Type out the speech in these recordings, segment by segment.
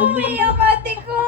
Umiyak ate ko!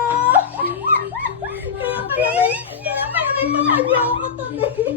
Kaya pala may pakanya ako today.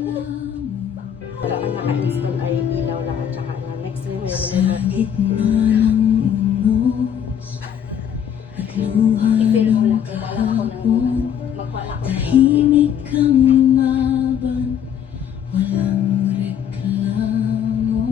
Pero ang naka-install ay ilaw lang at saka na next week Sa meron na gitna ng unos at luha I-feel mo ng lang kung wala ako ng kahapon. magwala ko ng Tahimik kang lumaban, walang reklamo.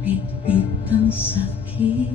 Bit-bit ang sakit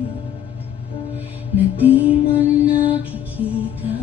na di man nakikita,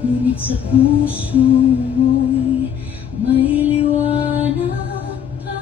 ngunit sa puso mo'y may liwanag pa.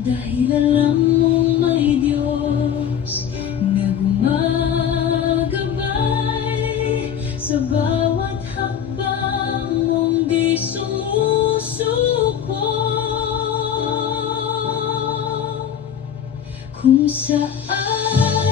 Dahil alam mong may Diyos na gumagabay sa bawat hakbang mong di sumusuko. Kung saan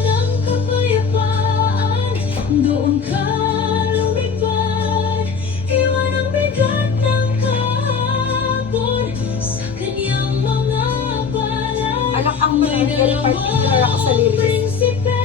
ang kapayapaan, doon ka lumipad. Iwan ang bigat ng kahapon sa kanyang mga palad. Anak, ang very particular ako sa lyrics. Prinsipe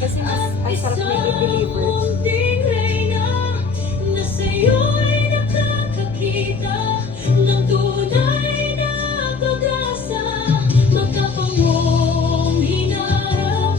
Kasi mas ang sarap na i-deliver. munting reyna na sa'yo'y nakakakita ng tunay na pag-asa. Matapang mong hinarap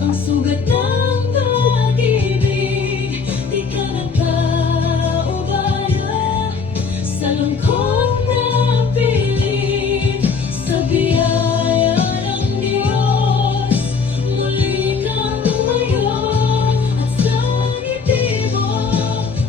ang sugat ng pag-ibig. Di ka nagpaubaya sa lungkot na pilit. Sa biyaya ng Diyos, muli kang tumayo. At sa ngiti mo,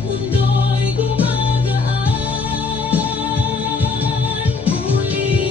mundo'y gumagaan uli.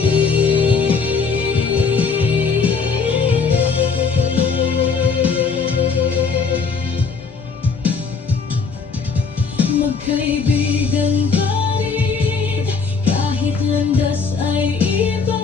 Magkaibigan pa rin, kahit landas ay iba.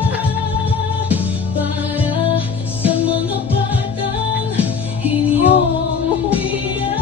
Para sa mga batang inyong biyaya,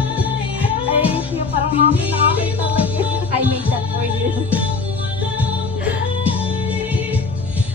Ay, siya parang mami nakakita talaga. I made that for you.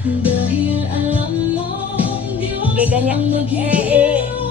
dahil alam mong Diyos Okay, ganyan. ang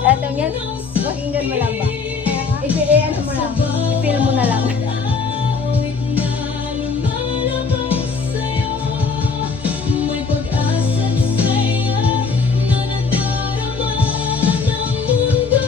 Atong yan. Pakinggan mo lang ba? Ano mo lang. I-feel mo na lang. awit na lumalabas sa'yo. May pag-asa't saya na nadarama ng mundo.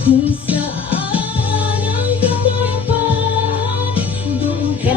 Kung saan ang kapayapaan, doon ka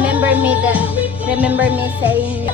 Remember me saying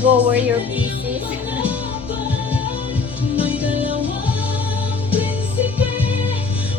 go where your peace is. may dalawang prinsipe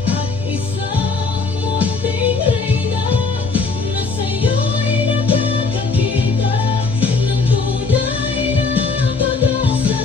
at isang munting reyna na sa'yo'y nakakakita ng tunay na pag-asa.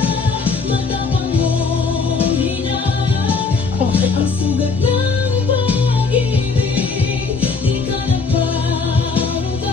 Matapang mong hinarap ang sugat ng pag-ibig. Di ka nagpaubaya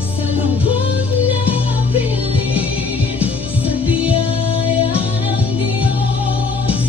sa lungkot na pilit. Sa biyaya ng Diyos,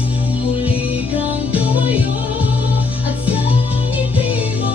muli kang tumayo. At sa ngiti mo,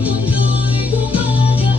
mundo'y gumagaan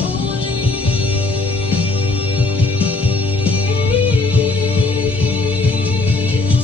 uli.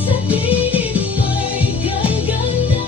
Sa tinig may gaganda,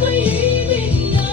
may ibig na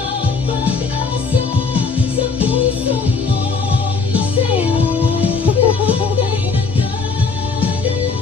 pag-asa. Sa puso mo masaya, lahat ay nagdadala.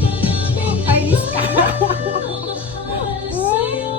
Maraming Ayos ka. nagmamahal sa'yo,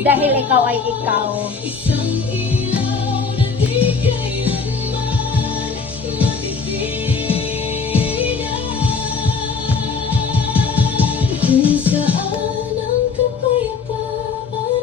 Dahil ikaw ay ikaw. isang ilaw na di kailanman matitinan. Kung saan ang kapayapaan,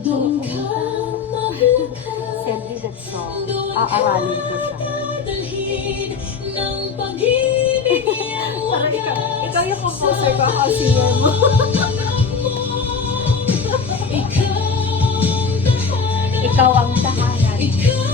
doon ka maglakad. Send me that song. Doon Aaralin ko siya. dalhin ng pag-ibig ang Parang ikaw wagas. yung composer ko, ako singer mo. Ikaw ang tahanan. Ikaw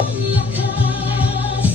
ang lakas,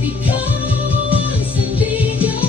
ikaw ang sandigan.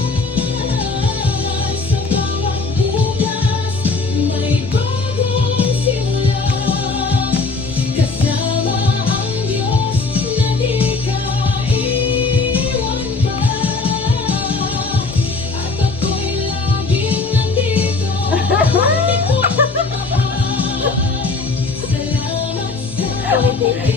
Sa bawat bukas, may bagong simula. Kasama ang Diyos na di ka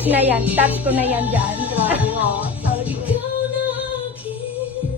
touch na yan. Touch ko na yan dyan. Grabe mo. Sabi ko, ikaw na aking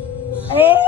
Eh!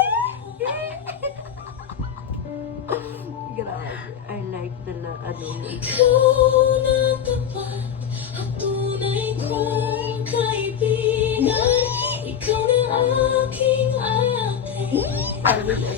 grabe. I like the, ikaw na tapat at tunay kong kaibigan. Ikaw na aking ate.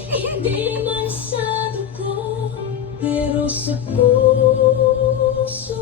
Hindi man sa dugo, pero sa puso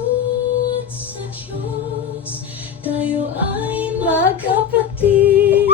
at sa Diyos, tayo ay magkapatid.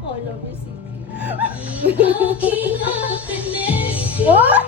oh, love you, Cindy. Aking ate Nessie. Oh!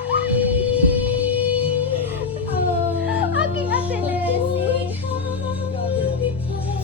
Aking ate Nessie.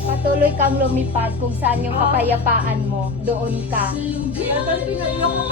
Patuloy kang lumipad kung saan yung kapayapaan mo. Doon ka. Yata pinaiyak ko.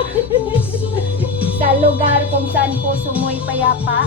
Sa lugar kung saan puso mo'y payapa.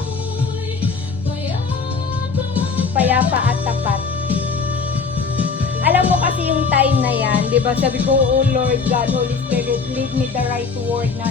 Payapa at tapat. Alam mo kasi yung time na yan, di ba? Sabi ko, oh Lord God, Holy Spirit, lead me the right word na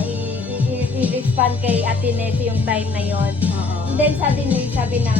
i-respond kay Ate Nessie yung time na yon. Oo. And then suddenly, sabi na,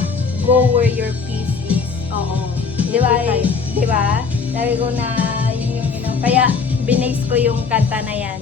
go where your peace is. Oo. Di ba? Every time. Di ba? Sabi ko na, yun yung, kaya binase ko yung kanta na yan.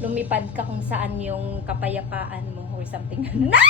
Lumipad ka kung saan yung kapayapaan mo or something. Na!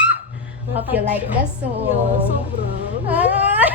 Hope you like the Yo, song. sobra. Ah!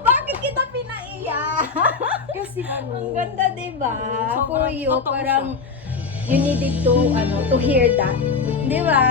Bakit kita pinaiyak? Kasi ano. Ang ganda, di ba? Sobrang For you, totoo parang you needed to hear that. Di ba?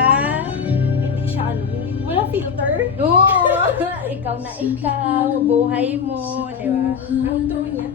Hindi siya wala filter. Oo. Ikaw na ikaw, buhay mo, di ba? Ang true niya.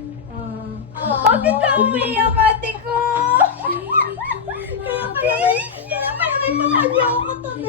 Bakit ka umiyak, ate ko? Kaya pala may pakanya ako katabi.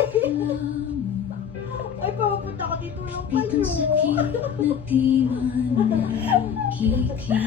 Ay, papapunta ko dito lang Itong sakit na di man nakikita,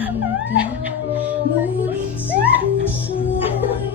ngunit sa puso'y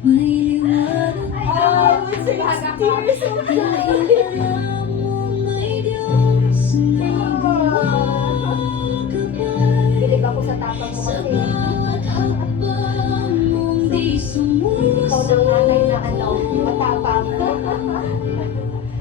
may liwanag. Ay, may 6 tears of Dahil alam mo may Diyos na gumagabay. Bilib ako sa tapang mo Sa kasi. bawat hakbang mong di Ikaw ng nanay na ano, sumusunod. matapang.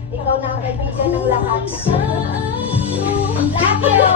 Ikaw na ang kaibigan ng lahat. Love you!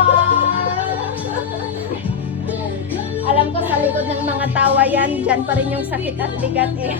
Alam ko sa likod ng mga tawa yan, dyan pa rin yung sakit at bigat eh.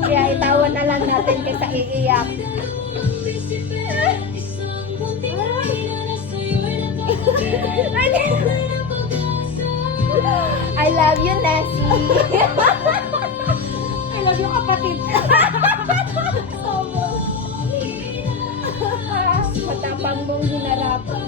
Kaya itawa na lang natin kaysa iiyak. I love you, Nessie. I love you, kapatid. Matapang mong hinarap ang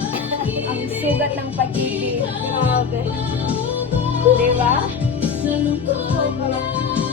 sugat ng pag-ibig. Grabe. Di ba?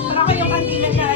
Parang kayong kanina na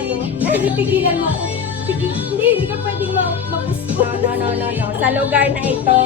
pinipigilan mo ako. Sige, hindi ka pwedeng mag-uspo. No. Sa lugar na ito,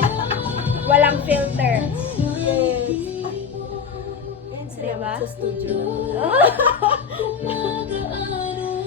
walang filter. Yes. Yan sila Diba? sa studio.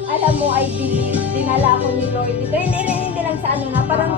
Alam mo, I believe, dinala ako ni Lord dito. Hindi lang sa ano nga, parang,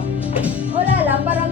wala lang, parang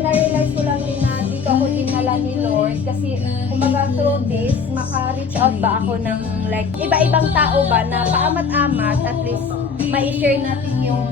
na-realize ko lang din na dito ako dinala ni Lord. Kasi, kumbaga through this, maka-reach out ba ako ng like, iba-ibang tao ba na paamat-amat, at least, ma-share natin yung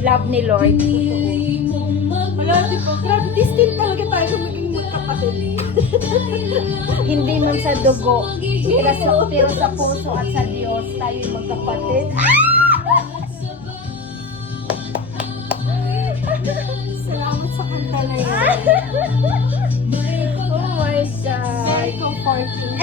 love ni Lord. Wala, di ba? Grabe, distant talaga tayo maging magkapatid. Hindi man sa dugo, pero sa puso at sa Diyos, tayo magkapatid. Salamat sa kanta na yan. Oh my God. Very comforting.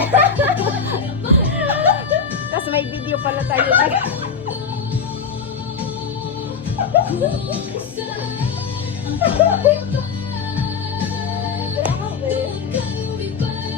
Tapos may video pala tayo.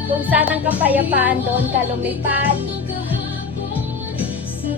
Kung saan ang kapayapaan, doon ka lumipad.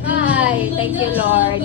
Ay, thank you Lord.